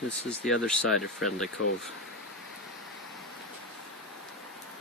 This is the other side of Friendly Cove.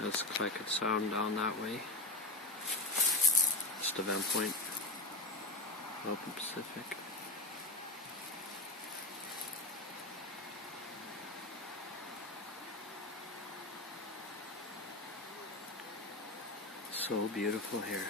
That's Clackett Sound down that way. Just a Van Point, Open Pacific. So beautiful here.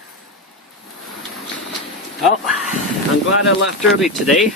Well, I'm glad I left early today.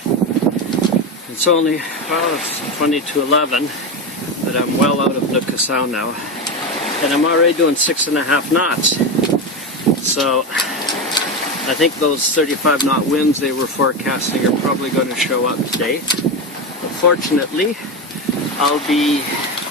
It's only, well, it's 20 to 11, but I'm well out of Nootka Sound now. And I'm already doing 6.5 knots. So I think those 35 knot winds they were forecasting are probably going to show up today. But fortunately, I'll be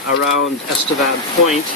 around Estevan Point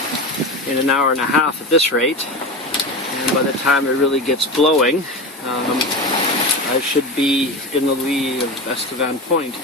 in an hour and a half at this rate. And by the time it really gets blowing, I should be in the lee of Estevan Point.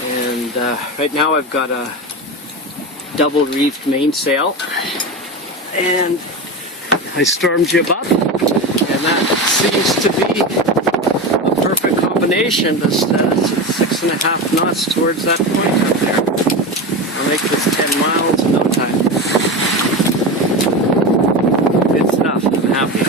And right now I've got a double reefed mainsail, and I storm jib up, and that seems to be a perfect combination to set us at 6.5 knots towards that point up there. I'll make this 10 miles in no time. Good stuff, I'm happy.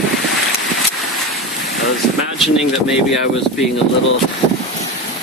I was imagining that maybe I was being a little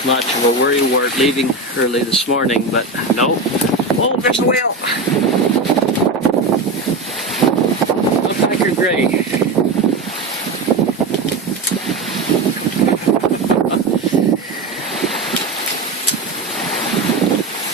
much of a worrywart leaving early this morning, but no. Oh, there's a whale! Woodpecker gray.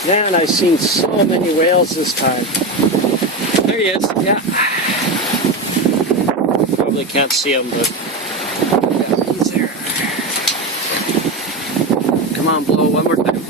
Man, I've seen so many whales this time. There he is, yeah. Probably can't see him, but yeah, he's there. Come on, blow one more time.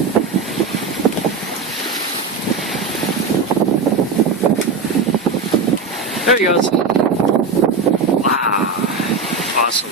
There he goes. Wow, awesome.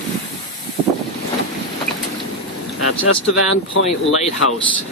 That's Estevan Point Lighthouse,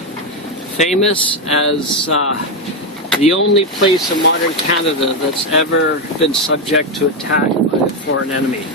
famous as the only place in modern Canada that's ever been subject to attack by a foreign enemy.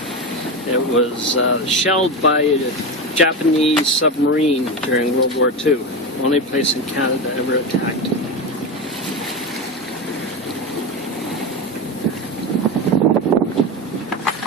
It was shelled by a Japanese submarine during World War II. Only place in Canada ever attacked.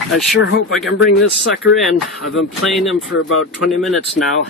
I sure hope I can bring this sucker in. I've been playing him for about 20 minutes now.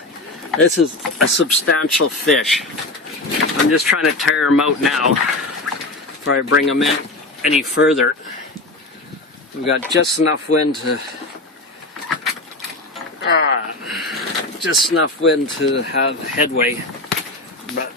This is a substantial fish. I'm just trying to tire him out now before I bring him in any further. We've got just enough wind to have headway, but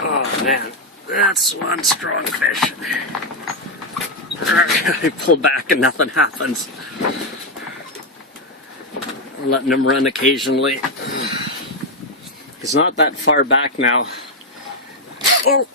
oh man, that's one strong fish. I pull back and nothing happens. I'm letting him run occasionally. He's not that far back now. Oh!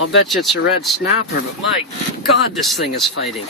I'll bet you it's a red snapper, but my God, this thing is fighting.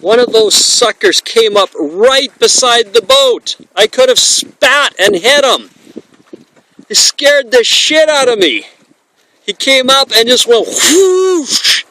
One of those suckers came up right beside the boat. I could have spat and hit him. He scared the shit out of me. He came up and just went whoosh,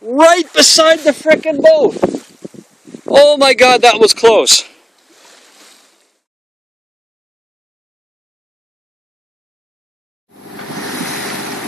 right beside the frickin' boat. Oh my God, that was close.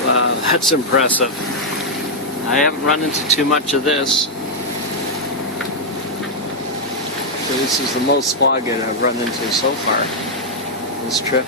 Wow, that's impressive. I haven't run into too much of this. This is the most flogget I've run into so far this trip.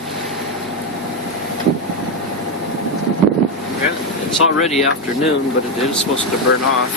Yeah, it's already afternoon, but it is supposed to burn off.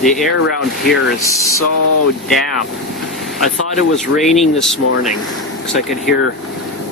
The air around here is so damp. I thought it was raining this morning because I could hear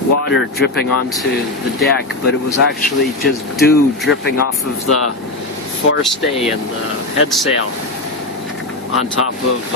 water dripping onto the deck, but it was actually just dew dripping off of the forestay and the head sail on top of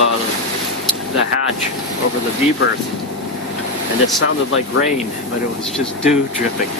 the hatch over the V-berth. And it sounded like rain, but it was just dew dripping.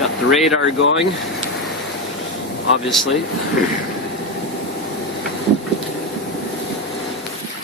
Got the radar going, obviously.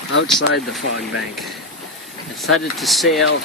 Outside the fog bank. I decided to sail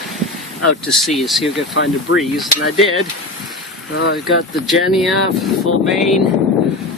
out to sea, see if I could find a breeze, and I did. I got the Jenny off, full main,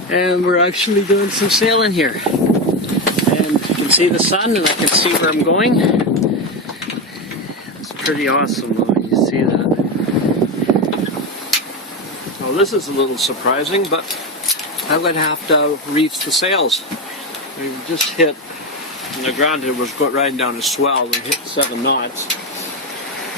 and we're actually doing some sailing here. And you can see the sun, and I can see where I'm going. It's pretty awesome though, you see that. Well, this is a little surprising, but I'm going to have to reef the sails. We just hit, and the ground it was riding down a swell, we hit 7 knots.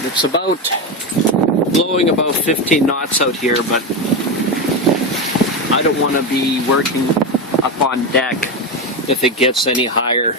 It's about blowing about 15 knots out here, but I don't want to be working up on deck if it gets any higher.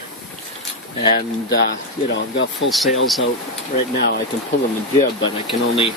And you know, I've got full sails out right now. I can pull in the jib, but I can only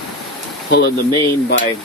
pull in the main by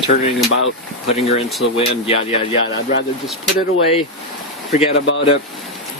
turning about, putting her into the wind, yada yada yada. I'd rather just put it away, forget about it,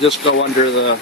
just go under the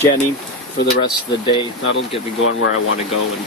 Jenny for the rest of the day. That'll get me going where I want to go, and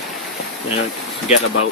forget about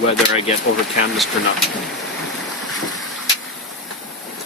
whether I get over canvas or not.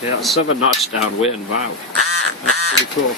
Yeah, 7 knots downwind. Wow, that's pretty cool.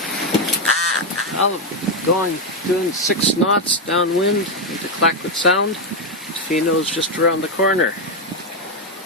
I'm doing 6 knots downwind into Clackwood Sound. Tofino's just around the corner.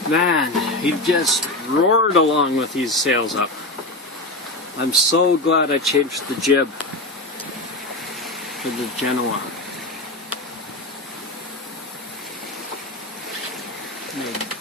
Man, he just roared along with these sails up. I'm so glad I changed the jib to the Genoa.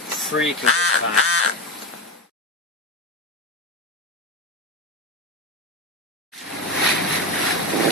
Freaking fast.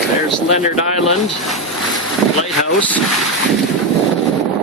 There's Leonard Island Lighthouse,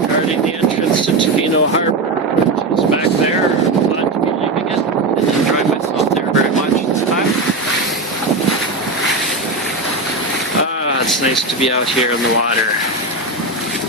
guarding the entrance to Tofino Harbor, which is back there. I'm glad to be leaving it. Didn't enjoy myself there very much this time. It's nice to be out here in the water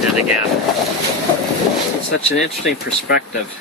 yet again. It's such an interesting perspective.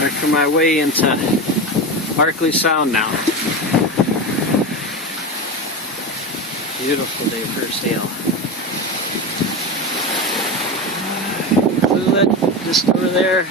Working my way into Barkley Sound now. Beautiful day for a sail. Fluid just over there.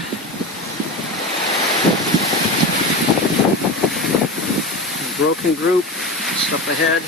Broken group just up ahead.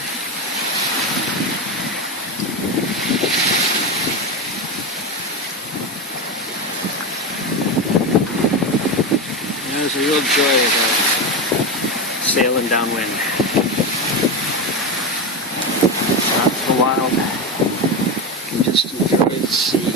There's a real joy of sailing downwind. Not for a while. You can just enjoy the sea,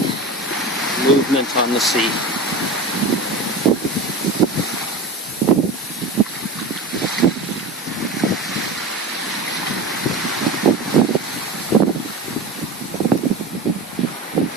movement on the sea.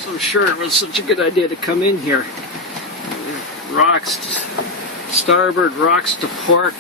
So I'm sure it was such a good idea to come in here. Rocks to starboard, rocks to port.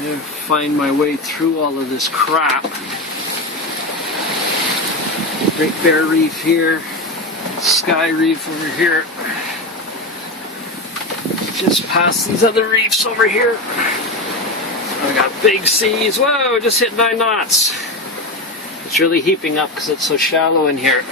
And find my way through all of this crap. Great Bear Reef here, Sky Reef over here. Just past these other reefs over here. I got big seas. Whoa, just hit 9 knots. It's really heaping up because it's so shallow in here.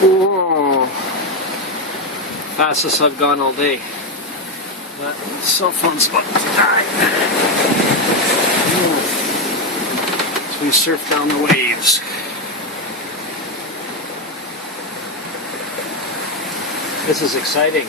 Whoa. Fastest I've gone all day. That cell phone's about to die. So we surf down the waves. This is exciting.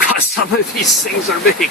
God, some of these things are big.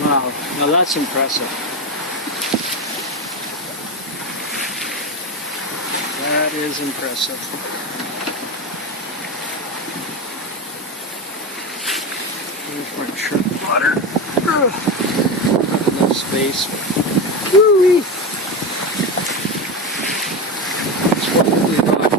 Wow, now that's impressive. That is impressive. There's my trip water. Enough space. Woo-wee. That's what we got.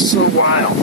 so wild.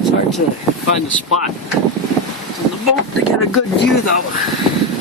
It's hard to find a spot on the boat to get a good view though.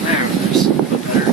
There's a little bit better.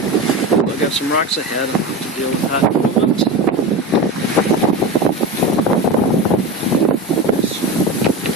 We've got some rocks ahead. I'll have to deal with that in a moment.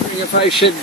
Wondering if I should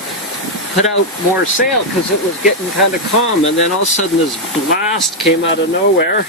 put out more sail because it was getting kind of calm, and then all of a sudden this blast came out of nowhere.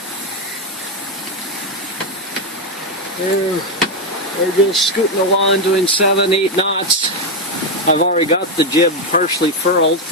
We're just scooting along doing 7-8 knots. I've already got the jib partially furled.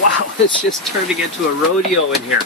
Wow, it's just turning into a rodeo in here.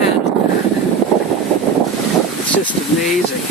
And it's just amazing.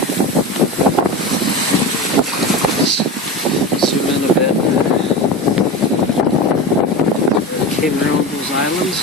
Zoom in a bit. Came around those islands.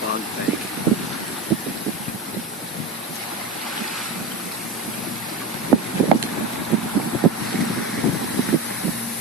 Dog bank.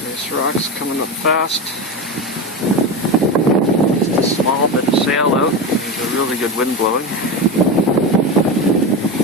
This rock's coming up fast. Just a small bit of sail out. There's a really good wind blowing.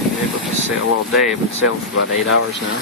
I'm able to sail all day. I've been sailing for about 8 hours now.